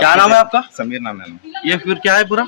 क्या नाम है आपका? समीर नाम है। ये फिर क्या है पूरा?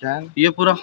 क्या है ये पूरा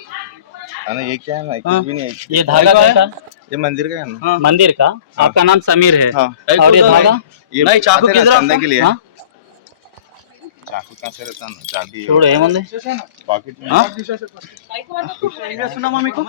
ना, ये क्या है ना, कुछ भी नहीं है। ये धागा का ये मंदिर का है ना। मंदिर का। आपका नाम समीर है। हाँ। और ये धागा ये नहीं, चाकू आते ना किधर चंदा आपका? के लिए। हाँ? चाकू कहाँ से रहता ना, चाबी చూడు ఏముంది पॉकेट में। सुना मम्मी को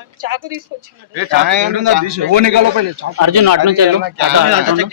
ये कहाँ है ना, वो निकालो पहले। అర్జున్ అటు నుంచి వెళ్ళు. क्या అటు है? అటు ఉండు.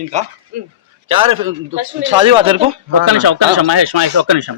इनका क्या रे शादी हुआ तेरे को? ఒక్క నిమిషం మహేష్ ఒక్క నిమిషం.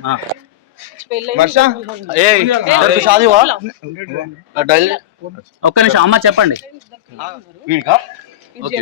वर्षा ए तेरे को शादी हुआ? डाल ఒక్క నిమిషం అమ్మ చెప్పండి. इनका ओके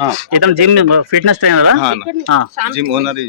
हां ఇతను జిమ్ ఫిట్నెస్ ట్రైనరా? हाँ ना, जिम ओनर ही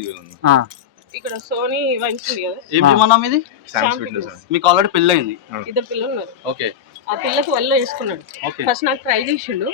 ఇక్కడ సోనీ వైన్స్ ఉంది కదా, ఏం జిమ్ అన్నా మీది? सैम्स फिटनेस है। మీకు ఆల్రెడీ పెళ్లి అయింది? ఇద్దరు పిల్లలు ఉన్నారు. ఓకే ఆ పిల్లకి వల్ల వేసుకున్నాడు. ఓకే ఫస్ట్ నాకు ట్రై చేసిండు.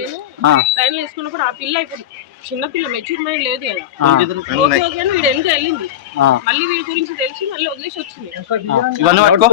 నేను ట్రైన్ వేసుకున్నప్పుడు ఆ పిల్ల ఇప్పుడు చిన్న పిల్ల మెచ్యూర్ మైండ్ లేదు కదా, ఓకే ఓకే అని వీడు వెనక వెళ్ళింది. మళ్ళీ వీడి గురించి తెలిసి మళ్ళీ వదిలేసి వచ్చింది. ఇవన్నీ పట్టుకో.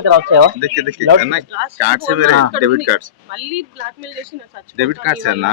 देखिए देखिए ना, कार्ड से मेरे डेबिट कार्ड्स, మళ్ళీ బ్లాక్ మెయిల్ చేసి నాకు చచ్చిపోతాను डेबिट कार्ड से ना।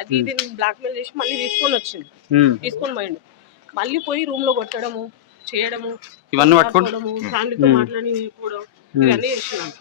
అది ఇది బ్లాక్ మెయిల్ చేసి మళ్ళీ తీసుకొని వచ్చింది. తీసుకొని పోయిండు. మళ్ళీ పోయి రూమ్ లో కొట్టడము చేయడము ఇవన్నీ పట్టుకోండి. ఫ్యామిలీతో మాట్లాడి కూడా ఇవన్నీ చేస్తున్నాను.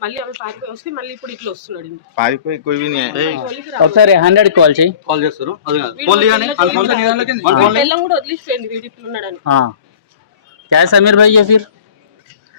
మళ్ళీ అవి పారిపోయి వస్తే మళ్ళీ ఇప్పుడు ఇట్లా వస్తున్నాడు. पारी कोई भी नहीं है। ఒకసారి 100 కాల్ చేయి. కాల్ చేస్తారు అది కాదు ఫోన్ లియానే ఫోన్ పిల్లం కూడా వదిలిపోయింది వీడి ఇట్లా ఉన్నాడని. हाँ क्या है समीर भाई, ये फिर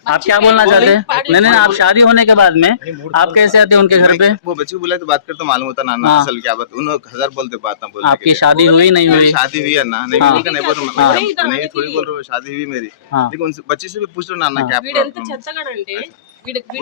आप क्या बोलना चाहते हैं? नहीं आप शादी होने के बाद में आप कैसे आते हैं उनके घर पे? वो बच्चे को बुलाए तो बात करते तो मालूम होता ना ना असल क्या बात। उन 1000 बोलते बात ना बोलने आपकी शादी हुई नहीं हुई? शादी हुई है ना, नहीं बोल के नहीं बोल रहा नहीं, थोड़ी बोल रहा हूँ शादी हुई मेरी। लेकिन उनसे बच्चे से भी पूछ लो ना ना क्या వీడు ఎంత చెత్తగాడంటే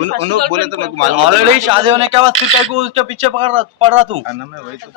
उन बोले तो मेरे को मालूम ऑलरेडी शादी होने के बाद फिर क्या को उसके पीछे पड़ रहा तू? ना, मैं वही तो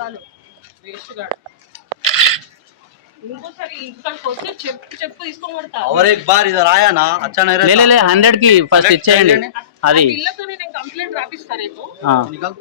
ఇంకోసారి ఇంటికి వస్తే చెప్పు తీసుకొని కొడతా. और एक बार इधर आया ना अच्छा नहीं रहता. ले 100 की ఫస్ట్ ఇచ్చేయండి. అది పిల్లతో నేను కంప్లైంట్ రాపిస్తా రేపు.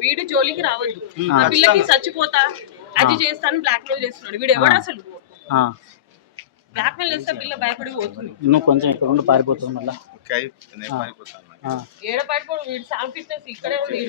వీడి జోలికి రావద్దు. ఆ పిల్లకి చచ్చిపోతా అది చేస్తాను బ్లాక్ మెయిల్ చేస్తున్నాడు. వీడు ఎవడు అసలు? బ్లాక్ మెయిల్ చేస్తే పిల్ల భయపడి పోతుంది. నువ్వు కొంచెం ఇక్కడ ఉండి పారిపోతుంది మళ్ళా. क्या ही नहीं पारिపోతాను ఏడ భయపడు. వీడు సామ్ ఫిట్నెస్ ఇక్కడే ఉంది.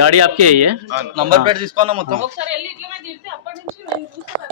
गाड़ी आपकी है ये? नंबर प्लेट తీసుకోనా మొత్తం? ఒకసారి వెళ్ళి ఇట్లనే తిడితే అప్పటి నుంచి నేను చూస్తున్నాను.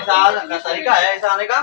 ऐसा तरीका है ऐसा आने का?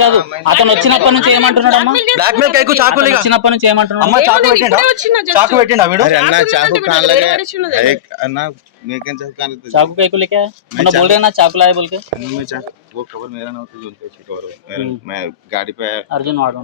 కాదు అతను వచ్చినప్పటి నుంచి ఏమంటున్నాడు అమ్మా? బ్లాక్ మెయిల్ కైకు చాకు లేగా వచ్చినప్పటి నుంచి ఏమంటున్నాడు? అమ్మ చాకు పెట్టిండా? చాకు పెట్టిండా వీడు? अरे अन्ना चाकू कहाँ लगे एक अन्ना मैं क्या चाकू कहाँ लगता चाकू कई को लेके आया? मतलब बोल रहे ना चाकू लाए बोल के? अन्ना मैं चाकू वो कवर मेरा ना होता जो उनका कवर मेरा मैं गाड़ी पे आया अर्जुन वाड़ो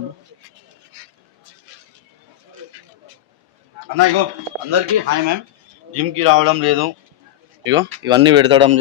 అన్న ఇగో అందరికి హాయ్ మ్యామ్, జిమ్ కి రావడం లేదు. ఇగో ఇవన్నీ పెడతాడం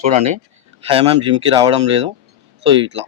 చూడండి. హాయ్ మ్యామ్ జిమ్ కి రావడం లేదు. సో ఇట్లా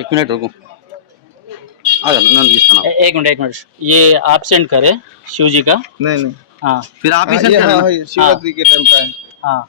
एक मिनट रुको एक मिनट ये आप सेंड करे शिव जी का? नहीं नहीं हाँ फिर आप ही सेंड करना. शिवरात्रि के टाइम पे हाँ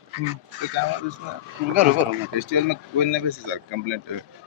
तो क्या हुआ उसमें रुको फेस्टिवल में कोई नहीं भेजे सर कंप्लेंट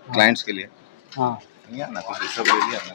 क्लाइंट्स के लिए। हाँ नहीं ना कुछ सब ले लिया ना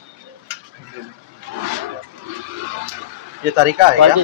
ये तरीका है क्या?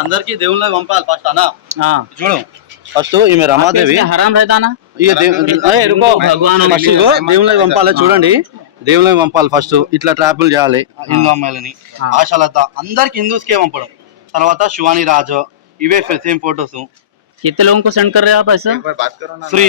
అందరికి దేవుళ్ళని పంపాలి ఫస్ట్ అన్న. చూడు ఫస్ట్ ఈమె రమాదేవి హరాం रहता ना ये रुको भगवान ఫస్ట్ దేవుళ్ళని పంపాలి. చూడండి దేవుళ్ళని పంపాలి ఫస్ట్. ఇట్లా ట్రాపులు చేయాలి హిందూ అమ్మాయిలని. ఆశాలత అందరికి హిందూస్కే పంపడం. తర్వాత శివాని రాజు ఇవే సేమ్ ఫోటోస్. कितने लोगों को सेंड कर रहे हैं आप ऐसा? एक बार बात करो ना फ्री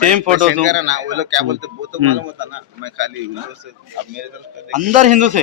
सेम फोटोस ना वो लोग क्या बोलते वो तो मालूम होता ना मैं खाली हिंदू से अब मेरे तरफ अंदर हिंदू से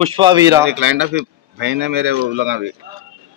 पुष्पा वीरा क्लाइंट ऑफ बहन है मेरे वो लोग भी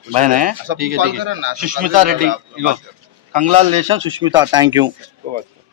बहन है. ठीक है ठीक है. సుష్మిత రెడ్డి ఇగో కంగ్రాచులేషన్ సుష్మిత థ్యాంక్ యూ.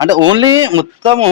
అంటే ఓన్లీ మొత్తము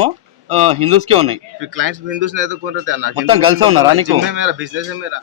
హిందూస్ కే ఉన్నాయి. క్లయింట్స్ హిందూస్ ने तो कौन रहते हैं ना మొత్తం గర్ల్స్ ఉన్నారా నీకు? मेरा बिजनेस है मेरा.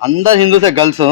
అందరు హిందూసే గర్ల్స్.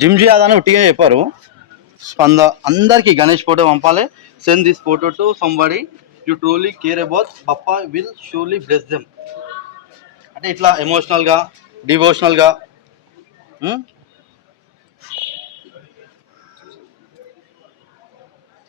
జిమ్ చేయాలని ఒట్టిగా చెప్పారు. స్పంద అందరికి గణేష్ ఫోటో పంపాలి. Send this photo to somebody you truly care about Bappa will surely bless them. అంటే ఇట్లా ఎమోషనల్ గా డివోషనల్ గా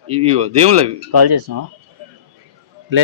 ఇవి దేవుళ్ళవి కాల్ చేసినా లే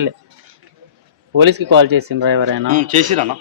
పోలీస్కి కాల్ చేసిండ్రా ఎవరైనా? చేసిరన్నా.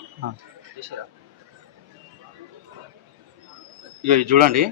ఇక ఇది చూడండి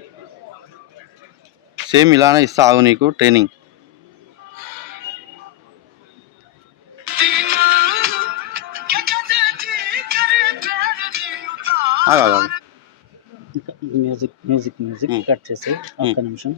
సేమ్ ఇలానే ఇస్తా ఆగు నీకు training. Music music music cut చేసి ఒక్క నిమిషం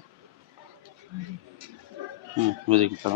మ్యూజిక్ ఇక్కడ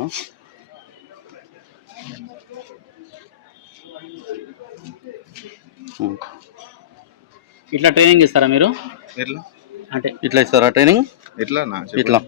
ఇట్లా ట్రైనింగ్ ఇస్తారా మీరు ఎట్లా అంటే ఇట్లా ఇస్తారా ట్రైనింగ్? ఎట్లా నా ఇట్లా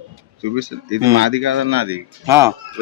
చూపిస్తుంది. ఇది మాది కాదన్న, అది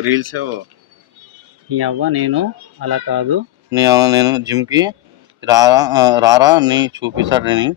రీల్స్ నీ అవ్వ నేను అలా కాదు, నేను జిమ్కి రారా రారా నీ చూపిస్తా ట్రైనింగ్,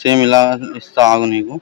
సేమ్ ఇలా ఇస్తా ఆగు నీకు,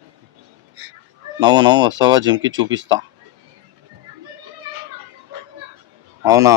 నవ్వు వస్తావా జిమ్కి చూపిస్తా. అవునా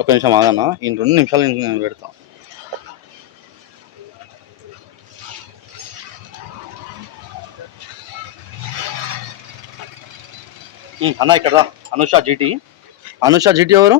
ఒక నిమిషం ఆగన్నా, ఈ 2 నిమిషాలు నేను పెడతా. అన్న ఇక్కడ రా. అనుష జీటీ ఎవరు?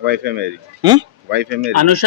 వైఫ్ है मेरी, वाइफ है मेरी. అనుష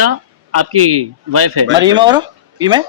आपकी वाइफ है? మరి ఈమె ఎవరు? ఈమె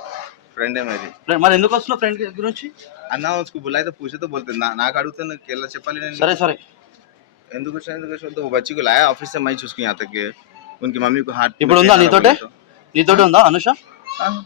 फ्रेंड है मेरी. మరి ఎందుకు వస్తున్నావు ఫ్రెండ్ గురించి? అన్న उसको बुलाए तो पूछे तो बोलते నాకు అడుగుతాను ఎలా చెప్పాలి నేను. సరే ఎందుకు వచ్చా तो वो बच्ची को लाया ऑफिस से, मैं उसको यहाँ तक गए, उनकी मम्मी को हार्ट ఇప్పుడు ఉందా నీతోటే ఉందా అనుష?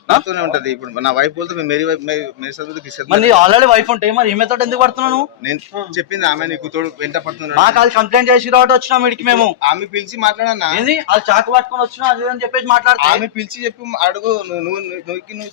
నాతోనే ఉంటది. ఇప్పుడు నా వైఫ్ बोलते मेरी वाइफ मेरे साथ तो किसी మరి ఆల్రెడీ వైఫ్ ఉంటే మరి ఈమె తోటి ఎందుకు పడుతున్నాను? నేను చెప్పింది ఆమె నీకు తోడు వెంట పడుతున్నాడు. నాకు అది కంప్లైంట్ చేసి రావడం వచ్చినా వీడికి మేము. ఆమె పిలిచి మాట్లాడన్నా, ఏంది అది చాకు పట్టుకొని వచ్చినా అది అని చెప్పేసి మాట్లాడుతా. ఆమె పిలిచి చెప్పి అడుగు, నువ్వు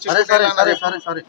సరే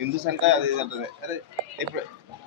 హిందూ సంట అది అంటది. అరే ఇప్పుడు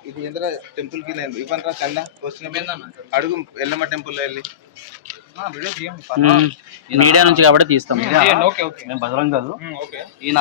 ఇది ఏంద్రా టెంపుల్ కి నేను ఇవ్వనరా చందా వచ్చిన అడుగు, ఎల్లమ్మ టెంపుల్ లో వెళ్ళి మీడియా నుంచి కాబట్టి తీస్తాం. మేము బజరంగ్ కాదు. ఈయన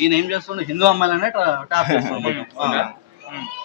ఈయన ఏం చేస్తుండే, హిందూ అమ్మాయిలనే ట్యాప్ చేస్తున్నాం.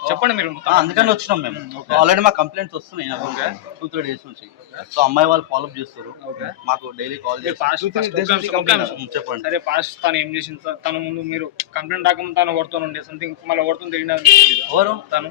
చెప్పండి మీరు. అందుకని వచ్చినాం మేము. ఆల్రెడీ మా కంప్లైంట్స్ వస్తున్నాయి 2-3 డేస్ నుంచి. సో అమ్మాయి వాళ్ళు ఫాలో అప్ చేస్తారు, మాకు డైలీ కాల్ చేస్తారు. చెప్పండి. సరే పాస్ట్ తను ఏం చేసింది? తను ముందు మీరు కంప్లైంట్ రాకముందు తను ఎవరితో ఉండే సంథింగ్ మళ్ళీ ఎవరితో తెలియదు. ఎవరు తను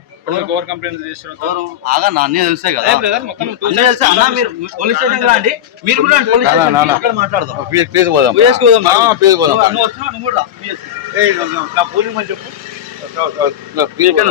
ఎవరు కంప్లైంట్ చేస్తారు? ఎవరు ఆగా అన్నీ తెలిసే కదా, మొత్తం అన్నీ తెలిసే అన్న. మీరు పోలీస్ స్టేషన్ రండి, మీరు కూడా పోలీస్ స్టేషన్ ఇక్కడ మాట్లాడదాం. నువ్వు కూడా నా పోలింగ్ అని చెప్పు.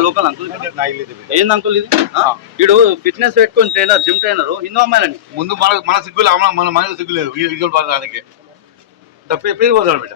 లోకల్ అంకుల్ ఏంది అంకుల్ ఇది? వీడు ఫిట్నెస్ పెట్టుకుని ట్రైనర్, జిమ్ ట్రైనర్, హిందూ అమ్మాయిలని. ముందు మన సిగ్గులు మన సిగ్గు లేదు వీడియో పడడానికి. పేరు పోతాడు బిడ్డ.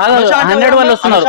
100 వాళ్ళు వస్తున్నారు.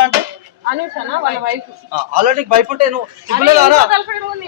అనుషనా వాళ్ళ వైఫ్. ఆల్రెడీ వైఫ్ ఉంటే నువ్వు సిగ్గులే రారా?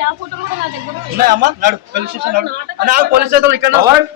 ఆ ఫోటో కూడా నా దగ్గర ఉంది. ఉన్నాయా అమ్మా? నడు పోలీస్ స్టేషన్ నడు. పోలీస్ స్టేషన్ ఇక్కడ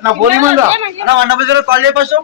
నా పోలింగ్ అన్న 100 కాల్ చేయ ఫస్ట్.